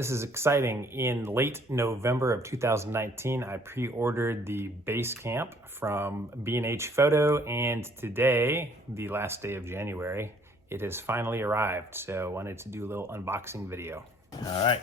This is exciting. In late November of 2019, I pre-ordered the BaseCamp from B&H Photo, and today, the last day of January, it has finally arrived. So I wanted to do a little unboxing video. All right.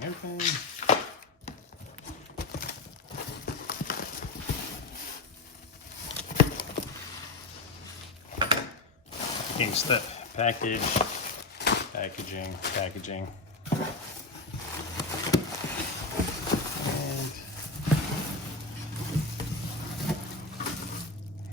Open. Packing stuff, packaging. And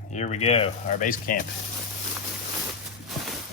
here we go, our BaseCamp.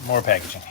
More packaging.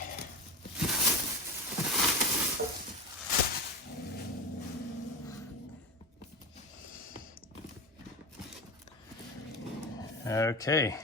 Okay,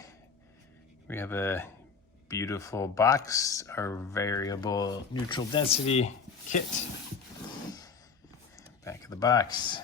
we have a beautiful box, our variable neutral density kit. Back of the box.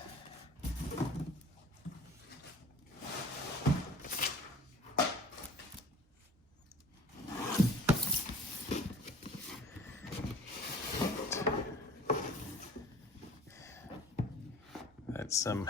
That's some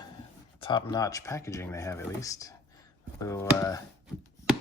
top-notch packaging they have, at least. Little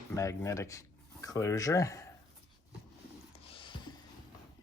magnetic closure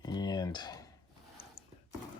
and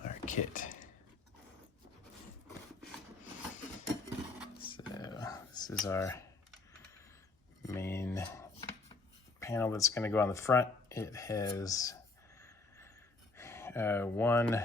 our kit. So this is our main panel that's going to go on the front. It has one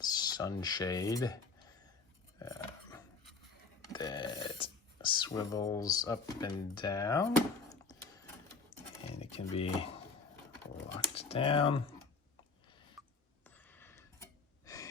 sunshade that swivels up and down, and it can be locked down.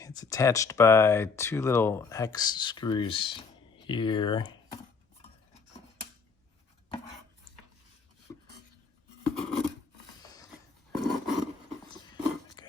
It's attached by two little hex screws here. Okay,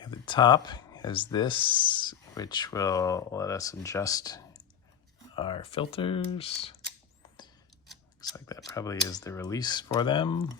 the top has this, which will let us adjust our filters. Looks like that probably is the release for them.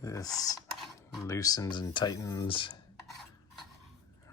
This loosens and tightens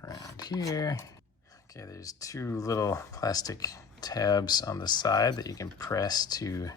around here. Okay, there's two little plastic tabs on the side that you can press to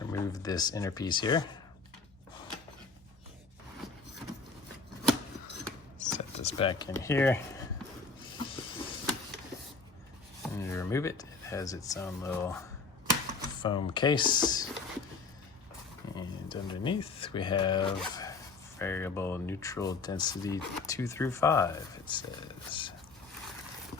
remove this inner piece here. Set this back in here. And you remove it, it has its own little foam case. And underneath we have variable neutral density 2 through 5, it says.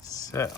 So,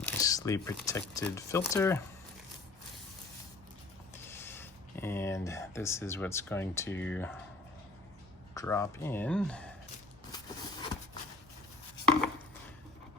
nicely protected filter. And this is what's going to drop in.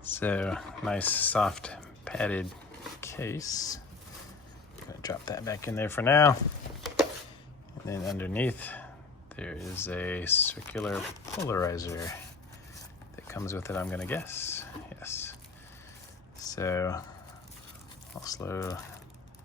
So, nice soft padded case. I'm gonna drop that back in there for now. And then underneath, there is a circular polarizer that comes with it, I'm gonna guess. Yes. So, also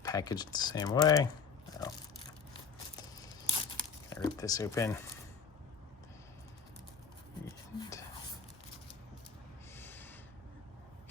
packaged the same way. Oh. Gonna rip this open. And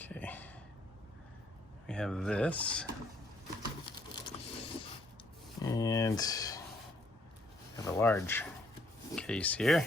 okay, we have this, and we have a large case here.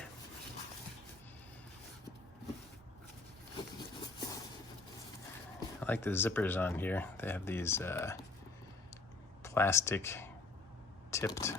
I like the zippers on here. They have these plastic tipped,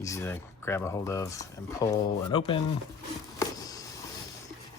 easy to grab a hold of and pull and open.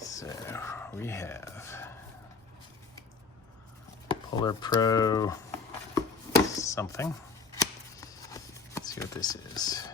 So we have Polarpro something. Let's see what this is.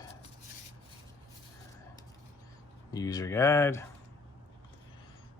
user guide.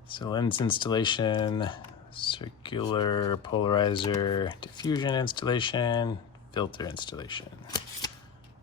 So lens installation, circular polarizer, diffusion installation, filter installation.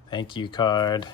Thank you card.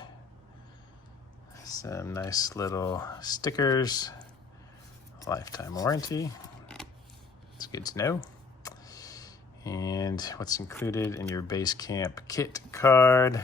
Some nice little stickers. Lifetime warranty. It's good to know. And what's included in your BaseCamp kit card.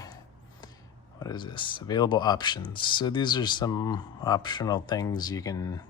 What is this? Available options. So these are some optional things you can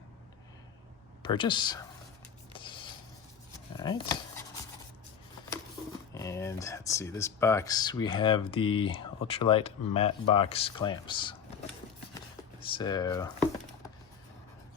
purchase. All right. And let's see, this box, we have the ultralight matte box clamps. So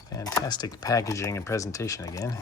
fantastic packaging and presentation again.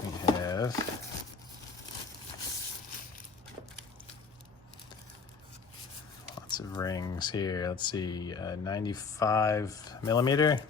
We have lots of rings here. Let's see, 95 millimeter,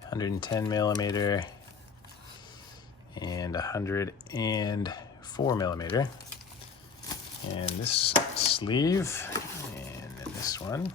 110 millimeter, and 104 millimeter. And this sleeve, and then this one.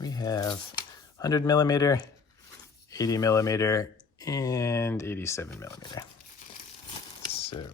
We have 100 millimeter, 80 millimeter, and 87 millimeter. So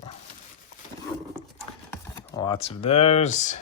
lots of those.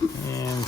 And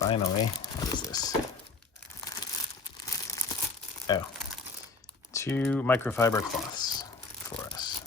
finally, what is this? Oh, 2 microfiber cloths for us.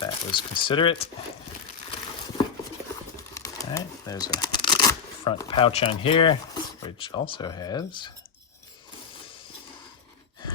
That was considerate. All right, there's a front pouch on here, which also has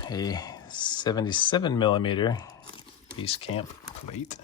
a 77 millimeter BaseCamp plate.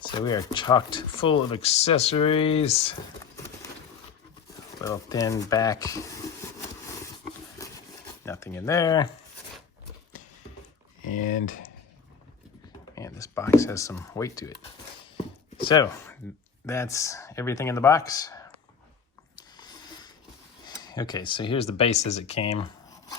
So we are chocked full of accessories. Little thin back, nothing in there. And man, this box has some weight to it. So that's everything in the box. Okay, so here's the base as it came.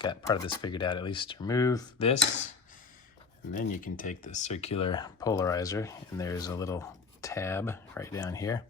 Got part of this figured out at least. Remove this, and then you can take the circular polarizer, and there's a little tab right down here.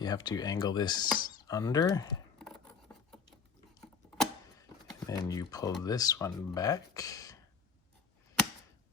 You have to angle this under, and then you pull this one back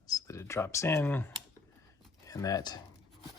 so that it drops in, and that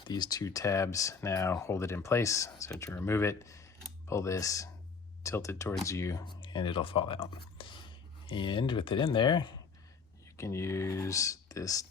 these 2 tabs now hold it in place. So to remove it, pull this, tilt it towards you, and it'll fall out. And with it in there, you can use this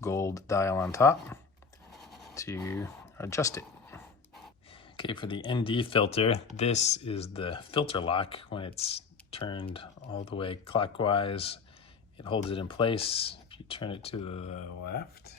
gold dial on top to adjust it. Okay, for the ND filter, this is the filter lock. When it's turned all the way clockwise, it holds it in place. If you turn it to the left,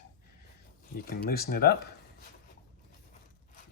you can loosen it up.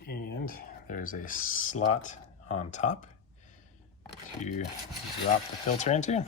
And there's a slot on top to drop the filter into.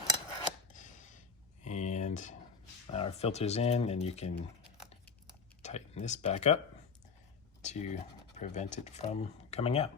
And our filter's in, and you can tighten this back up to prevent it from coming out.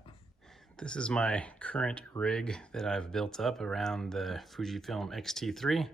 This is my current rig that I've built up around the Fujifilm X-T3.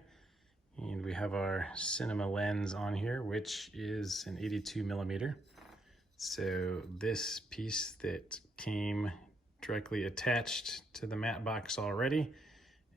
And we have our cinema lens on here, which is an 82 millimeter. So this piece that came directly attached to the matte box already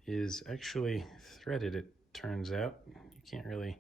is actually threaded, it turns out. You can't really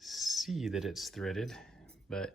see that it's threaded, but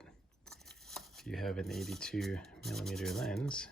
if you have an 82 millimeter lens,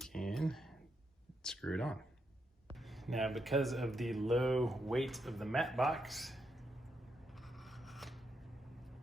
you can screw it on. Now, because of the low weight of the matte box,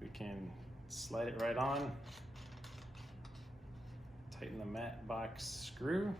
we can slide it right on, tighten the matte box screw.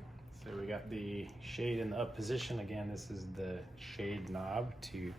So we got the shade in the up position. Again, this is the shade knob to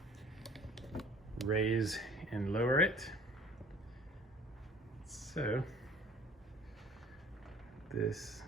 raise and lower it. So this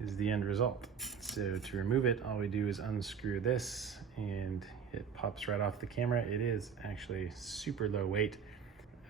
is the end result. So to remove it, all we do is unscrew this and it pops right off the camera. It is actually super low weight.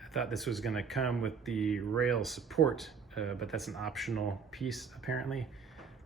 I thought this was gonna come with the rail support but that's an optional piece apparently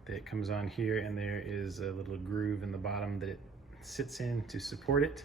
that comes on here, and there is a little groove in the bottom that it sits in to support it.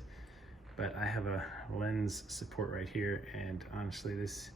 But I have a lens support right here, and honestly this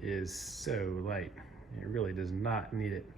is so light. It really does not need it.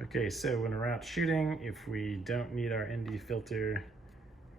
Okay, so when we're out shooting, if we don't need our ND filter,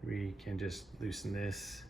we can just loosen this,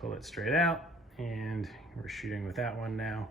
pull it straight out, and we're shooting without one now.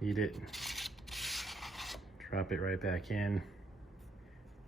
Need it, drop it right back in,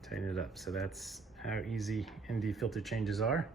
tighten it up. So that's how easy ND filter changes are.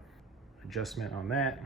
Adjustment on that.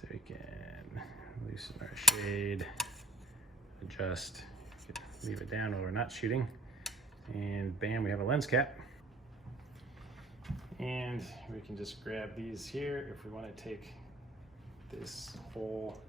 So we can loosen our shade, adjust, leave it down while we're not shooting, and bam, we have a lens cap. And we can just grab these here if we want to take this whole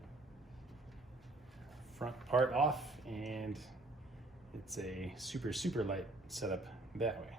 front part off, and it's a super light setup that way.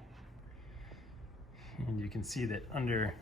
And you can see that under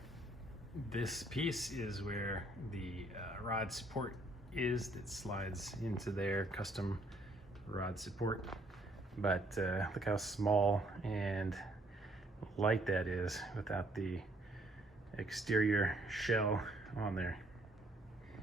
this piece is where the rod support is that slides into their custom rod support. But look how small and light that is without the exterior shell on there.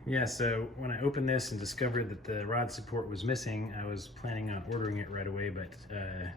Yeah, so when I opened this and discovered that the rod support was missing, I was planning on ordering it right away, but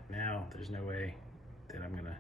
now there's no way that I'm gonna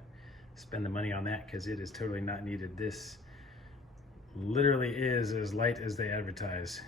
spend the money on that because it is totally not needed. This literally is as light as they advertise.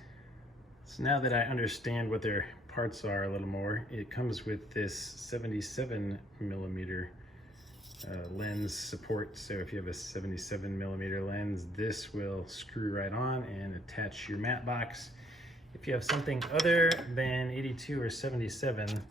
So now that I understand what their parts are a little more, it comes with this 77mm lens support. So if you have a 77mm lens, this will screw right on and attach your matte box. If you have something other than 82 or 77,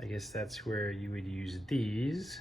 I guess that's where you would use these,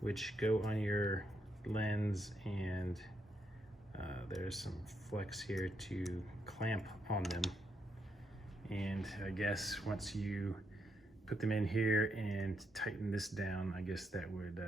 which go on your lens, and there's some flex here to clamp on them. And I guess once you put them in here and tighten this down, I guess that would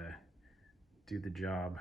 do the job.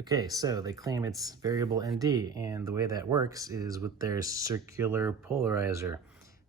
Okay, so they claim it's variable ND, and the way that works is with their circular polarizer.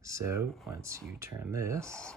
So once you turn this,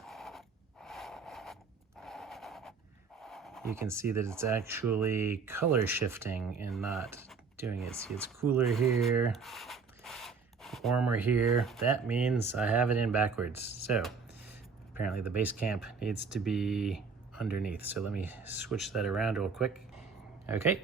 you can see that it's actually color shifting and not doing it. See, it's cooler here, warmer here. That means I have it in backwards. So apparently the BaseCamp needs to be underneath. So let me switch that around real quick. Okay,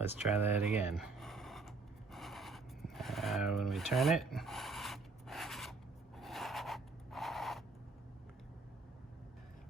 let's try that again. Now when we turn it,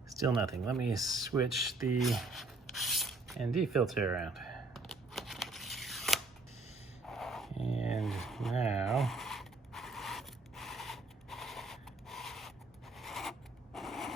still nothing. Let me switch the ND filter around. And now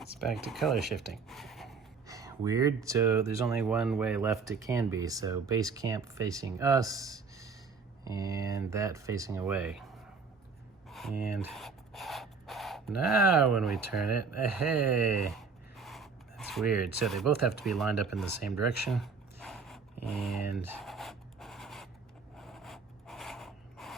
it's back to color shifting. Weird, so there's only one way left it can be. So BaseCamp facing us and that facing away. And now when we turn it, hey, that's weird. So they both have to be lined up in the same direction. And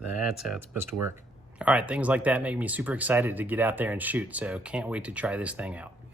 that's how it's supposed to work. All right, things like that make me super excited to get out there and shoot, so can't wait to try this thing out.